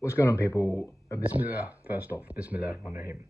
What's going on, people? Bismillah, first off, Bismillah Rahim.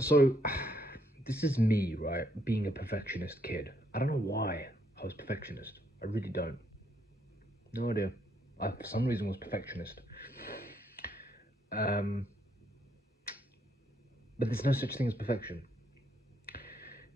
So, this is me, right? Being a perfectionist kid. I don't know why I was perfectionist. I really don't. No idea. I, for some reason, was perfectionist. Um, but there's no such thing as perfection.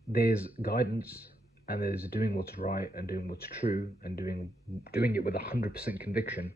There's guidance, and there's doing what's right and doing what's true and doing it with 100% conviction.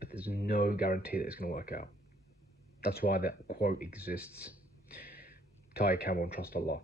But there's no guarantee that it's going to work out. That's why that quote exists. Tie a camel and trust Allah.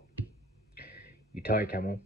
You tie a camel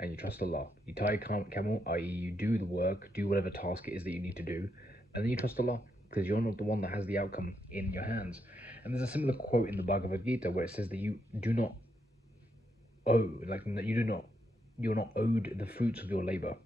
and you trust Allah. You tie a camel, i.e., you do the work, do whatever task it is that you need to do, and then you trust Allah because you're not the one that has the outcome in your hands. And there's a similar quote in the Bhagavad Gita where it says that you do not owe, like you're not owed the fruits of your labor.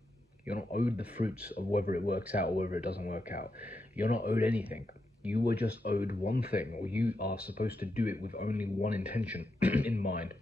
You're not owed the fruits of whether it works out or whether it doesn't work out. You're not owed anything. You were just owed one thing, or you are supposed to do it with only one intention in mind.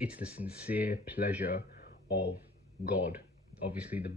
It's the sincere pleasure of God. Obviously, the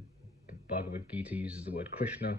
Bhagavad Gita uses the word Krishna,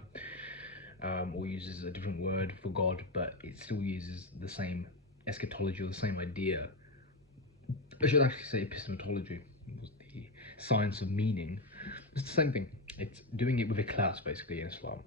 or uses a different word for God, but it still uses the same eschatology or the same idea. I should actually say epistemology, was the science of meaning. It's the same thing. It's doing it with ikhlas, basically, in Islam.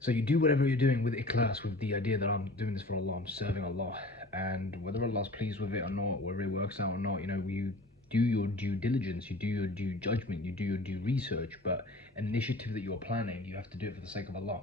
So you do whatever you're doing with ikhlas, with the idea that I'm doing this for Allah, I'm serving Allah, and whether Allah's pleased with it or not, whether it works out or not, you do your due diligence, you do your due judgment, you do your due research. But an initiative that you're planning, you have to do it for the sake of Allah.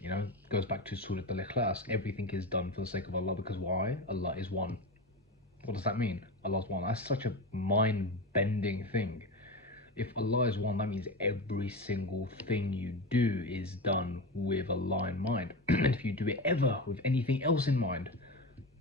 It goes back to Surah Al-Ikhlas. Everything is done for the sake of Allah, because why? Allah is one. What does that mean? Allah's one. That's such a mind-bending thing. If Allah is one, that means every single thing you do is done with Allah in mind. And if you do it ever with anything else in mind,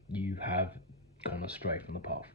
you have gone astray from the path.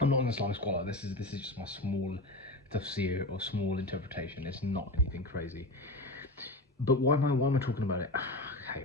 I'm not an Islamic scholar. This is just my small tafsir or small interpretation. It's not anything crazy. But why am I talking about it? Okay,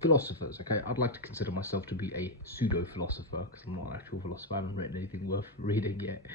philosophers. Okay, I'd like to consider myself to be a pseudo philosopher because I'm not an actual philosopher. I haven't written anything worth reading yet.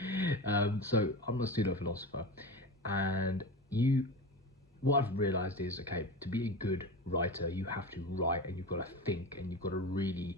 So I'm a pseudo philosopher, and what I've realized is, okay, to be a good writer, you have to write and you've got to think and you've got to really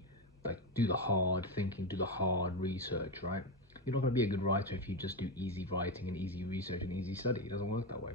do the hard thinking, do the hard research, right? You're not going to be a good writer if you just do easy writing and easy research and easy study. It doesn't work that way.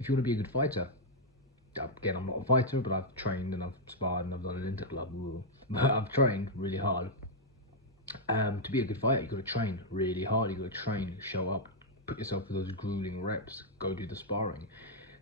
If you want to be a good fighter, again, I'm not a fighter, but I've trained and I've sparred and I've done an interclub, but I've trained really hard. To be a good fighter, you've got to train really hard. You've got to train, show up, put yourself through those grueling reps, go do the sparring,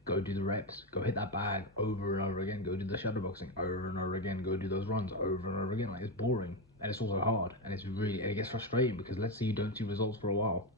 go do the reps, go hit that bag over and over again, go do the shadowboxing over and over again, go do those runs over and over again. Like, it's boring and it's also hard and it gets frustrating because let's say you don't see results for a while.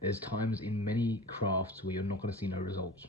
There's times in many crafts where you're not going to see no results.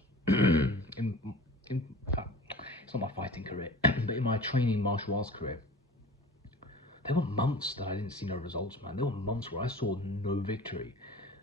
It's not my fighting career, but in my training martial arts career, there were months that I didn't see no results, man. There were months where I saw no victory.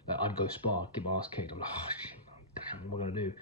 Like, I'd go spar, get my ass kicked. I'm like, oh shit, man, damn, what am I gonna do?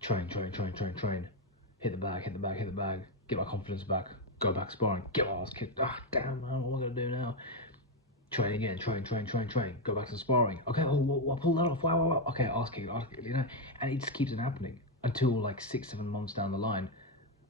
Train. Hit the bag, get my confidence back, go back sparring, get my ass kicked. Ah, damn, man, what am I gonna do now? Train again, train, go back to sparring. Okay, I pulled that off, wow. Okay, ass kicked, and it just keeps on happening until like 6-7 months down the line,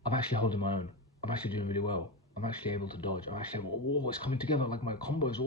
I'm actually holding my own. I'm actually doing really well. I'm actually able to dodge. I'm actually able, it's coming together, like my combos,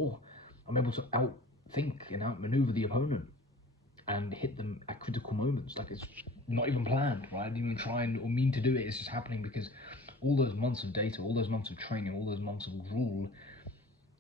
I'm able to outthink and outmaneuver the opponent and hit them at critical moments. Like, it's not even planned, right? I didn't even try or mean to do it. It's just happening because all those months of data, all those months of training, all those months of rule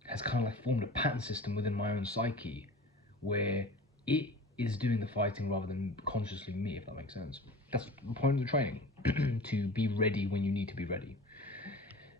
has kind of like formed a pattern system within my own psyche where it is doing the fighting rather than consciously me, if that makes sense. That's the point of the training, to be ready when you need to be ready.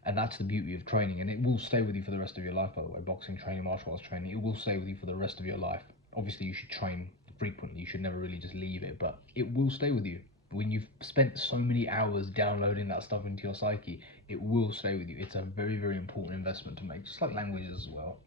And that's the beauty of training, and it will stay with you for the rest of your life, by the way. Boxing training, martial arts training, it will stay with you for the rest of your life. Obviously, you should train frequently, you should never really just leave it, but it will stay with you. When you've spent so many hours downloading that stuff into your psyche, it will stay with you. It's a very, very important investment to make, just like languages as well.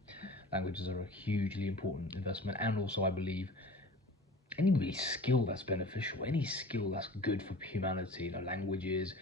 Languages are a hugely important investment, and also, I believe, any really skill that's beneficial, any skill that's good for humanity, languages,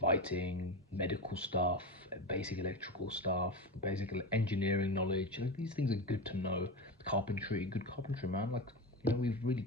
fighting, medical stuff, basic electrical stuff, basic engineering knowledge. These things are good to know. Carpentry, good carpentry, man. We've really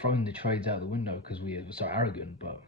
thrown the trades out the window because we are so arrogant, but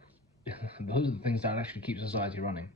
those are the things that actually keep society running.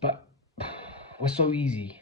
But we're so easily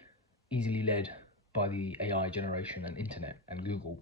led by the AI generation and internet and Google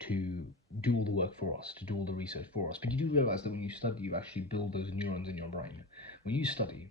to do all the work for us, to do all the research for us. But you do realize that when you study, you actually build those neurons in your brain. When you study,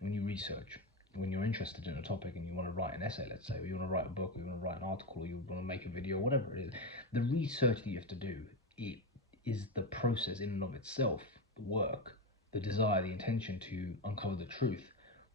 when you research, when you're interested in a topic and you want to write an essay, let's say, or you want to write a book, or you want to write an article, or you want to make a video, whatever it is, the research that you have to do, it is the process in and of itself, the work, the desire, the intention to uncover the truth.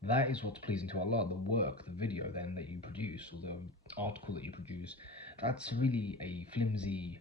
That is what's pleasing to Allah. The work, the video then that you produce, or the article that you produce, that's really a flimsy,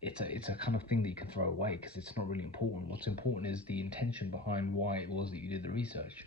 it's a kind of thing that you can throw away because it's not really important. What's important is the intention behind why it was that you did the research.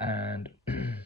And I'm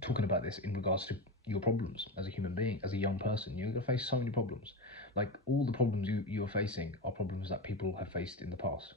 talking about this in regards to your problems as a human being, as a young person. You're going to face so many problems. Like, all the problems you are facing are problems that people have faced in the past.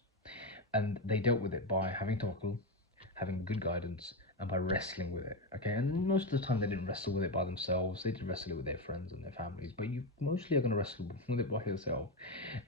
And they dealt with it by having tawakkul, having good guidance, and by wrestling with it. Okay, and most of the time they didn't wrestle with it by themselves. They did wrestle it with their friends and their families, but you mostly are going to wrestle with it by yourself.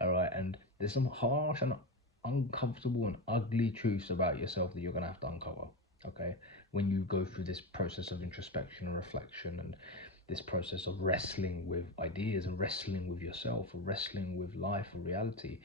All right, and there's some harsh and uncomfortable and ugly truths about yourself that you're going to have to uncover. Okay, when you go through this process of introspection and reflection, and this process of wrestling with ideas and wrestling with yourself, or wrestling with life or reality,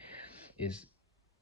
is,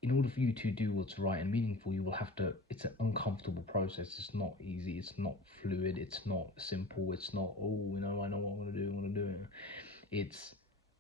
in order for you to do what's right and meaningful, you will have to, it's an uncomfortable process. It's not easy, it's not fluid, it's not simple, it's not, oh, I know what I'm going to do, I'm going to do it. It's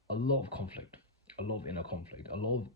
a lot of conflict, a lot of inner conflict, a lot of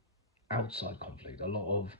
outside conflict, a lot of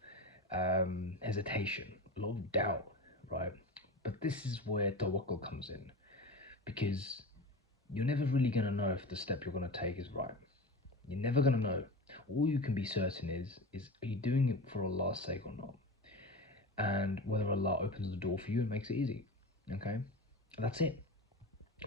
hesitation, a lot of doubt, right? But this is where tawakkul comes in, because you're never really going to know if the step you're going to take is right. You're never going to know. All you can be certain is are you doing it for Allah's sake or not? And whether Allah opens the door for you and makes it easy. Okay? That's it.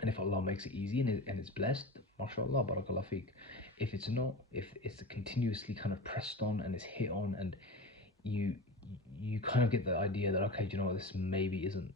And if Allah makes it easy and it's blessed, mashallah, barakallah feek. If it's not, if it's continuously kind of pressed on and it's hit on, and you kind of get the idea that, okay, do you know what, this maybe isn't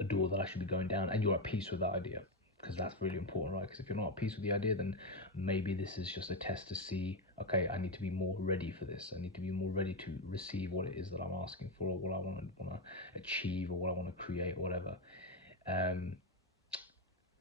a door that I should be going down, and you're at peace with that idea, because that's really important, right? Because if you're not at peace with the idea, then maybe this is just a test to see, okay, I need to be more ready for this. I need to be more ready to receive what it is that I'm asking for, or what I want to achieve, or what I want to create, or whatever.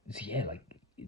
So yeah, like,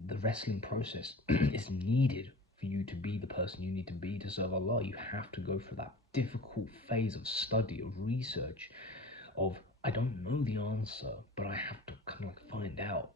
the wrestling process is needed for you to be the person you need to be to serve Allah. You have to go through that difficult phase of study, of research, of, I don't know the answer, but I have to kind of find out.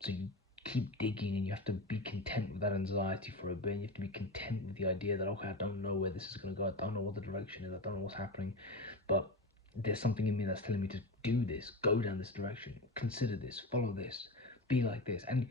So you keep digging, and you have to be content with that anxiety for a bit. And you have to be content with the idea that, okay, I don't know where this is going to go. I don't know what the direction is. I don't know what's happening. But there's something in me that's telling me to do this, go down this direction, consider this, follow this, be like this. And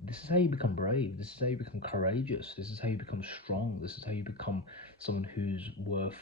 this is how you become brave. This is how you become courageous. This is how you become strong. This is how you become someone who's worth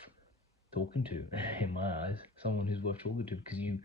talking to, in my eyes. Someone who's worth talking to, because you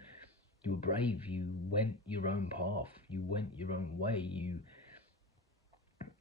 were brave. You went your own path. You went your own way. You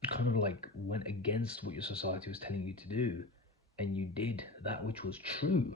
kind of like went against what your society was telling you to do, and you did that which was true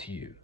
to you.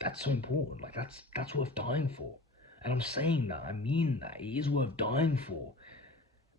That's so important. Like, that's worth dying for. And I'm saying that. I mean that. It is worth dying for,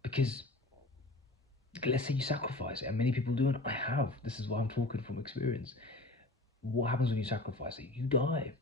because let's say you sacrifice it, and many people do, and I have. This is why I'm talking from experience. What happens when you sacrifice it? You die.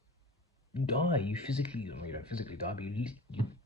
You die. You physically, I mean, you don't physically die, but you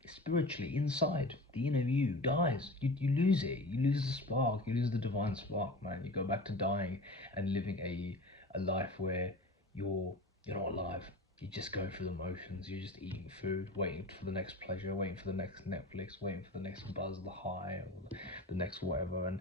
spiritually, inside, the inner you dies. You lose it. You lose the spark. You lose the divine spark, man. You go back to dying and living a life where you're not alive. You're just going through the motions. You're just eating food, waiting for the next pleasure, waiting for the next Netflix, waiting for the next buzz, the high, or the next whatever. And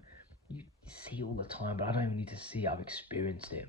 you see it all the time, but I don't even need to see it. I've experienced it,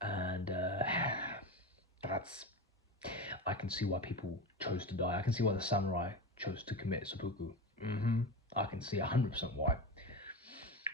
and that's, I can see why people chose to die. I can see why the samurai chose to commit seppuku. I can see 100% why.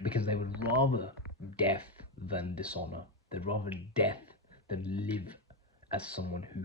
Because they would rather death than dishonor. They'd rather death than live as someone who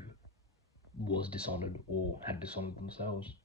was dishonored or had dishonored themselves.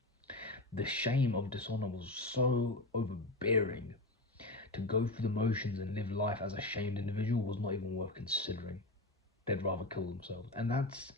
The shame of dishonor was so overbearing. To go through the motions and live life as a shamed individual was not even worth considering. They'd rather kill themselves. And that's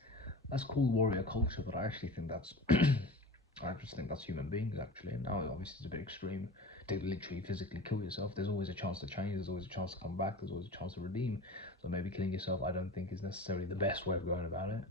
called warrior culture, but I actually think that's I just think that's human beings, actually. And now obviously it's a bit extreme to literally physically kill yourself. There's always a chance to change, there's always a chance to come back, there's always a chance to redeem. So maybe killing yourself, I don't think is necessarily the best way of going about it,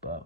but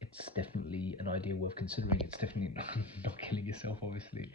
it's definitely an idea worth considering. It's definitely not killing yourself, obviously.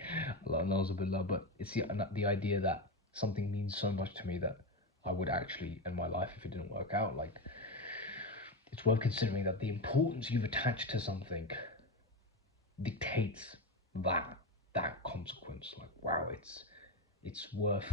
Allah knows a bit, but it's the idea that something means so much to me that I would actually end my life if it didn't work out. Like, it's worth considering that the importance you've attached to something dictates that consequence. Like, wow, it's worth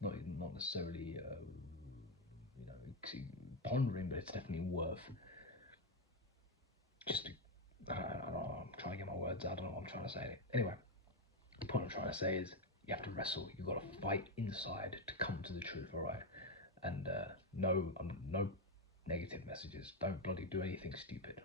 not necessarily pondering, but it's definitely worth just. I don't know. I'm trying to get my words out. I don't know what I'm trying to say. Anyway, the point I'm trying to say is you have to wrestle. You've got to fight inside to come to the truth. All right, and no negative messages. Don't bloody do anything stupid.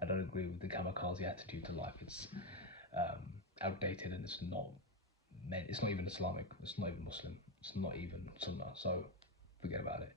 I don't agree with the kamikaze attitude to life. It's outdated and it's not meant. It's not even Islamic. It's not even Muslim. It's not even Sunnah. So forget about it.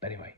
But anyway,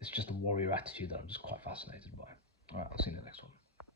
it's just a warrior attitude that I'm just quite fascinated by. All right, I'll see you in the next one.